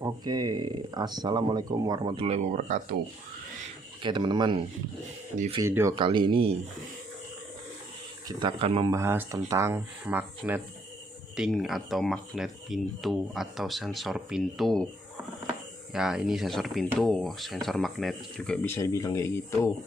Oke, assalamualaikum warahmatullahi wabarakatuh. Oke teman-teman, di video kali ini kita akan membahas tentang magneting atau magnet pintu atau sensor pintu. Ya, ini sensor pintu, sensor magnet juga bisa dibilang kayak gitu.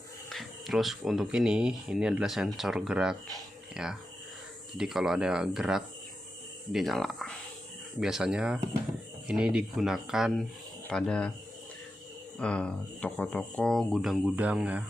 Terus untuk ini adalah sensor gerak ya. Jadi kalau ada gerak dia nyala. Biasanya ini digunakan pada toko-toko, gudang-gudang ya,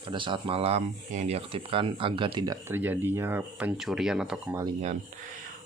pada saat malam yang diaktifkan agar tidak terjadinya pencurian atau kemalingan.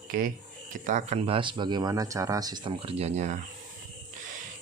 Oke, kita akan bahas bagaimana cara sistem kerjanya.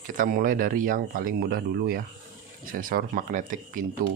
Kita mulai dari yang paling mudah dulu ya, sensor magnetik pintu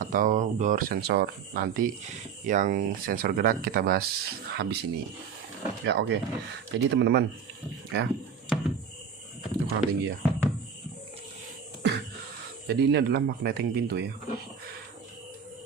atau door sensor. Nanti yang sensor gerak kita bahas habis ini ya. Oke, jadi teman-teman ya, itu kurang tinggi ya. Jadi ini adalah magneting pintu ya.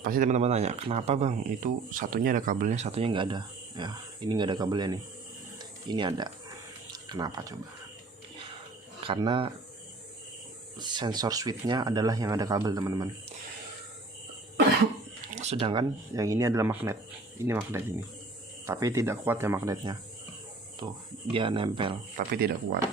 Pasti teman-teman tanya, kenapa bang itu satunya ada kabelnya, satunya nggak ada ya. Ini nggak ada kabelnya nih, ini ada. Kenapa coba? Karena sensor switchnya adalah yang ada kabel teman-teman. Sedangkan yang ini adalah magnet. Ini magnet ini, tapi tidak kuat ya magnetnya. Tuh, dia nempel tapi tidak kuat.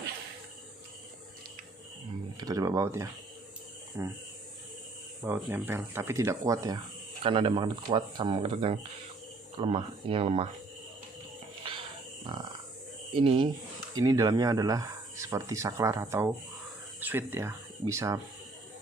Kita coba baut ya. Baut nempel tapi tidak kuat ya, kan ada magnet kuat sama magnet yang lemah. Ini yang lemah. Nah, ini dalamnya adalah seperti saklar atau switch ya. Bisa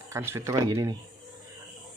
kan switch itu kan gini nih,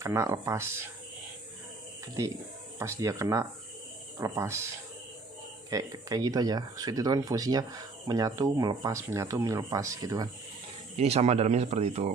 kena lepas. Jadi pas dia kena lepas, kayak gitu aja. Switch itu kan fungsinya menyatu melepas, menyatu melepas gitu kan. Ini sama dalamnya seperti itu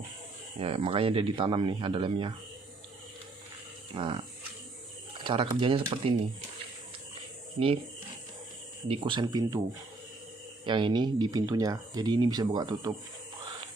ya, makanya dia ditanam nih, ada lemnya. Nah, cara kerjanya seperti ini. Ini di kusen pintu, yang ini di pintunya, jadi ini bisa buka tutup.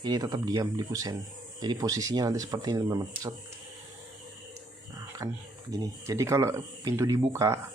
Ini tetap diam di kusen, jadi posisinya nanti seperti ini teman-teman. Nah, kan gini. Jadi kalau pintu dibuka,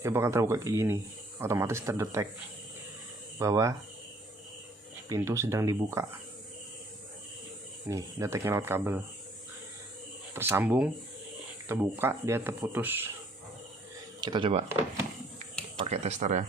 dia bakal terbuka kayak gini, otomatis terdetek bahwa pintu sedang dibuka. Nih, deteknya lewat kabel, tersambung, terbuka, dia terputus. Kita coba pakai tester ya,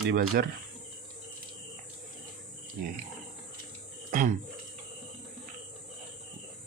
di buzzer. Nih.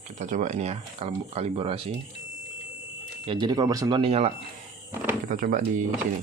Kita coba ini ya, kalibrasi ya. Jadi kalau bersentuhan dia nyala. Kita coba di sini.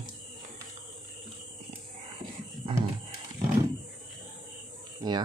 Ini ya,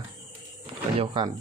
kita jauhkan.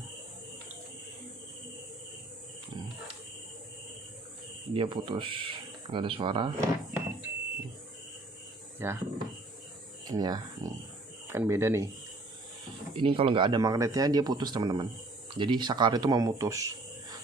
Dia putus, nggak ada suara ya. Ini ya, nih kan beda nih. Ini kalau nggak ada magnetnya dia putus teman-teman, jadi saklar itu memutus.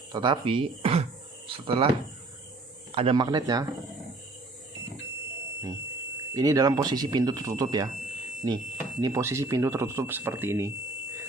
Tetapi setelah ada magnetnya nih, ini dalam posisi pintu tertutup ya. Nih, ini posisi pintu tertutup seperti ini.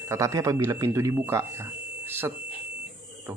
Tetapi apabila pintu dibuka ya, set, tuh,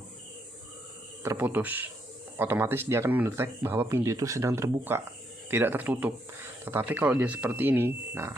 terputus, otomatis dia akan mendetek bahwa pintu itu sedang terbuka, tidak tertutup. Tetapi kalau dia seperti ini, nah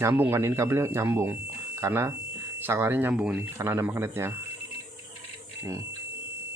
nyambung kan, ini kabelnya nyambung karena saklarnya nyambung nih, karena ada magnetnya. Nih,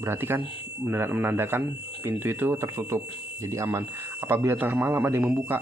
berarti kan menandakan pintu itu tertutup, jadi aman. Apabila tengah malam ada yang membuka,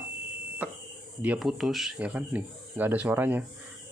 tek, dia putus ya kan, nih nggak ada suaranya,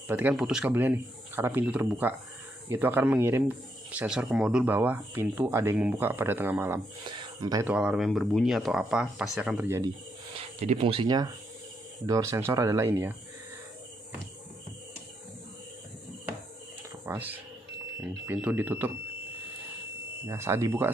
berarti kan putus kabelnya nih, karena pintu terbuka. Itu akan mengirim sensor ke modul bahwa pintu ada yang membuka pada tengah malam. Entah itu alarm yang berbunyi atau apa, pasti akan terjadi. Jadi fungsinya door sensor adalah ini ya. Pas pintu ditutup ya, saat dibuka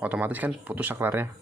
otomatis kan putus saklarnya,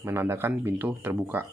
menandakan pintu terbuka.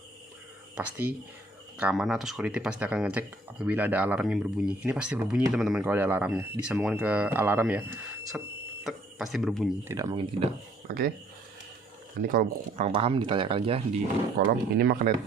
Pasti keamanan atau security pasti akan ngecek apabila ada alarm yang berbunyi. Ini pasti berbunyi teman-teman kalau ada alarmnya, disambungkan ke alarm ya, set, tek, pasti berbunyi, tidak mungkin tidak. Oke. Nanti kalau kurang paham ditanyakan aja di kolom. Ini magnet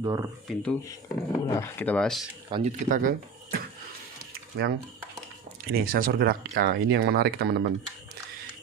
door pintu udah kita bahas. Lanjut kita ke yang ini, sensor gerak. Nah, ini yang menarik teman-teman.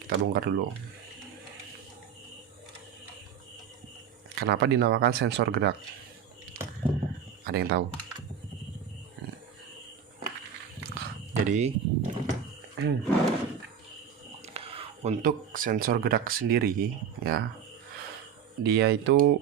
Kita bongkar dulu. Kenapa dinamakan sensor gerak? Ada yang tahu? Jadi untuk sensor gerak sendiri ya, dia itu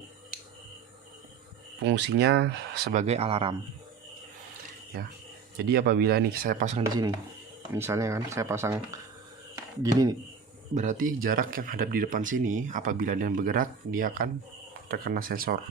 fungsinya sebagai alarm ya. Jadi apabila nih saya pasang di sini, misalnya kan saya pasang gini nih, berarti jarak yang hadap di depan sini apabila dia bergerak dia akan terkena sensor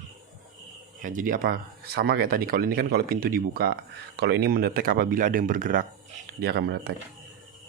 ya. Jadi apa, sama kayak tadi, kalau ini kan kalau pintu dibuka, kalau ini mendetek apabila ada yang bergerak dia akan mendetek.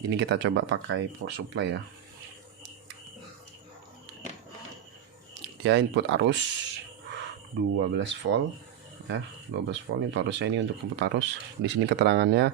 Ini kita coba pakai power supply ya. Dia input arus 12 volt ya, 12 volt itu arusnya. Ini untuk input arus. Di sini keterangannya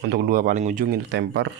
untuk dua paling ujung itu temper.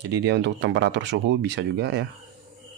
Jadi dia untuk temperatur suhu bisa juga ya,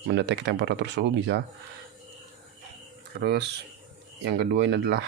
mendeteksi temperatur suhu bisa. Terus yang kedua ini adalah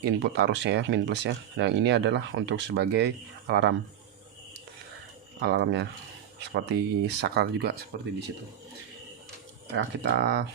input arusnya ya, min plus ya. Dan ini adalah untuk sebagai alarmnya, seperti saklar juga seperti di situ ya. Kita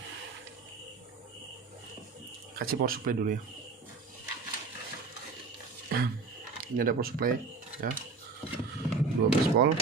kasih power supply dulu ya. Ini ada power supply ya, 12 volt,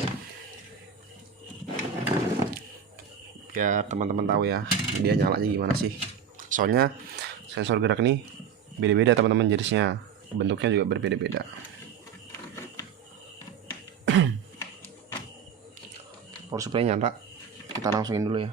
biar teman-teman tahu ya dia nyalanya gimana sih. Soalnya sensor gerak nih beda-beda teman-teman, jenisnya, bentuknya juga berbeda-beda. Power supply nyala, kita langsungin dulu ya.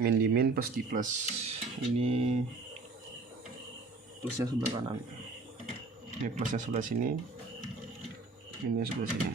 Min di min, plus di plus. Ini plusnya sebelah kanan, ini plusnya sebelah sini, minnya sebelah sini.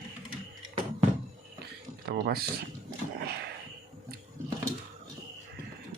Kita kopas.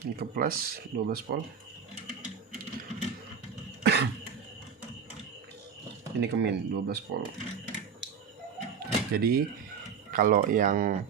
Ini ke plus 12 volt. Ini ke min 12 volt. Jadi kalau yang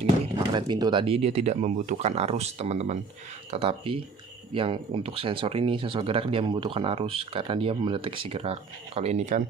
ini magnet pintu tadi dia tidak membutuhkan arus teman-teman, tetapi yang untuk sensor ini, sensor gerak, dia membutuhkan arus karena dia mendeteksi gerak. Kalau ini kan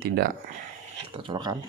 tidak. Kita colokkan.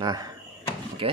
Nah, oke.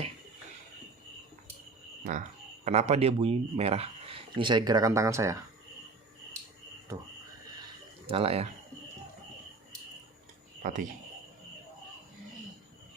Nah, kenapa dia bunyi merah? Ini saya gerakan tangan saya, tuh nyala ya, mati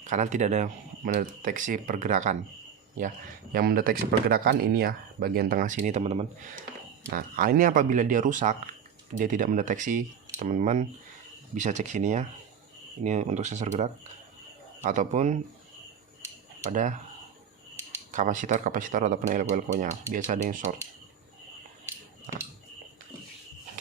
karena tidak ada mendeteksi pergerakan ya. Yang mendeteksi pergerakan ini ya, bagian tengah sini teman-teman. Nah, ini apabila dia rusak, dia tidak mendeteksi, teman-teman bisa cek sini ya. Ini untuk sensor gerak ataupun pada kapasitor ataupun elko-elkonya, biasa ada yang short. Nah,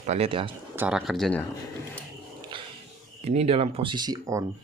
kita lihat ya cara kerjanya. Ini dalam posisi on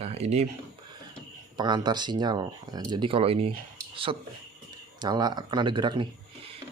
ya, ini pengantar sinyal ya. Jadi kalau ini set nyala, akan ada gerak nih,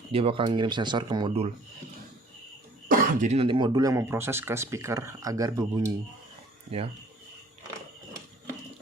dia bakal ngirim sensor ke modul. Jadi nanti modul yang memproses ke speaker agar berbunyi ya.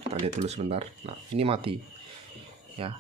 Kita lihat dulu sebentar. Nah, ini mati ya.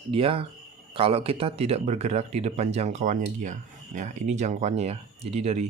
Dia kalau kita tidak bergerak di depan jangkauannya dia ya, ini jangkauannya ya. Jadi dari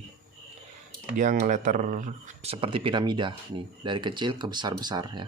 dia ngeletter seperti piramida nih, dari kecil ke besar-besar ya.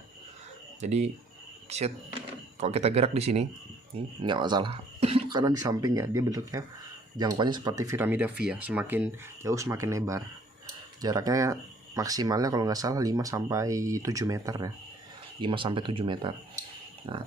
Jadi set, kalau kita gerak di sini nih nggak masalah karena di sampingnya dia bentuknya jangkauannya seperti piramida V ya, semakin jauh semakin lebar. Jaraknya maksimalnya kalau nggak salah 5 sampai 7 meter ya, 5 sampai 7 meter. Nah,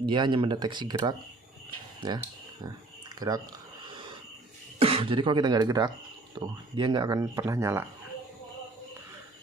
dia hanya mendeteksi gerak ya. Nah, gerak. Jadi kalau kita nggak ada gerak tuh, dia nggak akan pernah nyala,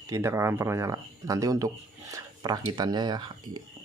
tidak akan pernah nyala. Nanti untuk perakitannya ya,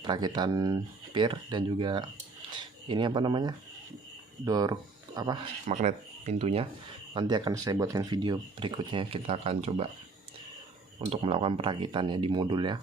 perakitan pir dan juga ini apa namanya, door apa, magnet pintunya, nanti akan saya buatkan video berikutnya. Kita akan coba untuk melakukan perakitannya di modul ya.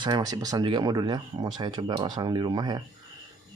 Saya masih pesan juga modulnya, mau saya coba pasang di rumah ya,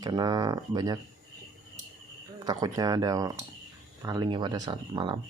karena banyak takutnya ada maling ya pada saat malam.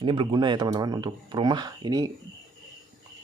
Ini berguna ya teman-teman untuk rumah. Ini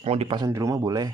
mau dipasang di rumah boleh,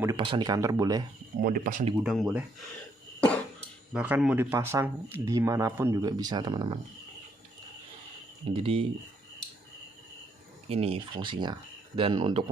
mau dipasang di kantor boleh, mau dipasang di gudang boleh, bahkan mau dipasang dimanapun juga bisa teman-teman. Jadi ini fungsinya. Dan untuk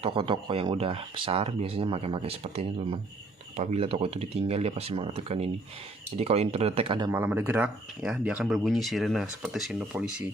toko-toko yang udah besar biasanya pakai seperti ini teman-teman. Apabila toko itu ditinggal, dia pasti mengaktifkan ini. Jadi kalau ini terdetek ada malam ada gerak ya, dia akan berbunyi sirene seperti sirene polisi.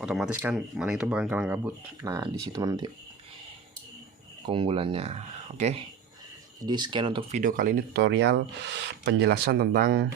Otomatis kan maling itu bakal kalang kabut. Nah di situ nanti keunggulannya. Oke. Jadi sekian untuk video kali ini, tutorial penjelasan tentang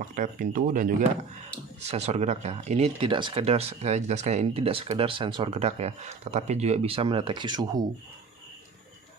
magnet pintu dan juga sensor gerak ya. Ini tidak sekedar, saya jelaskan, ini tidak sekedar sensor gerak ya, tetapi juga bisa mendeteksi suhu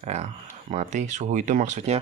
ya. Mengerti suhu itu maksudnya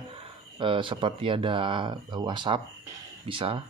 seperti ada bau asap bisa.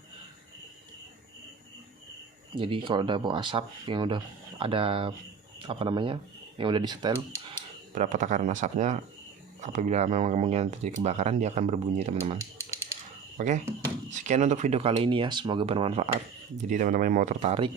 Jadi kalau ada bau asap yang udah ada yang udah disetel berapa takaran asapnya, apabila memang kemungkinan terjadi kebakaran, dia akan berbunyi teman-teman. Oke, sekian untuk video kali ini ya, semoga bermanfaat. Jadi teman-teman yang mau tertarik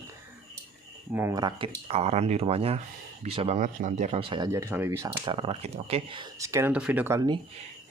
mau ngerakit alarm di rumahnya, bisa banget, nanti akan saya ajari sampai bisa cara rakit. Oke, sekian untuk video kali ini.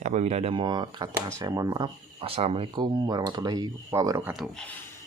Apabila ada mau kata, saya mohon maaf. Assalamualaikum warahmatullahi wabarakatuh.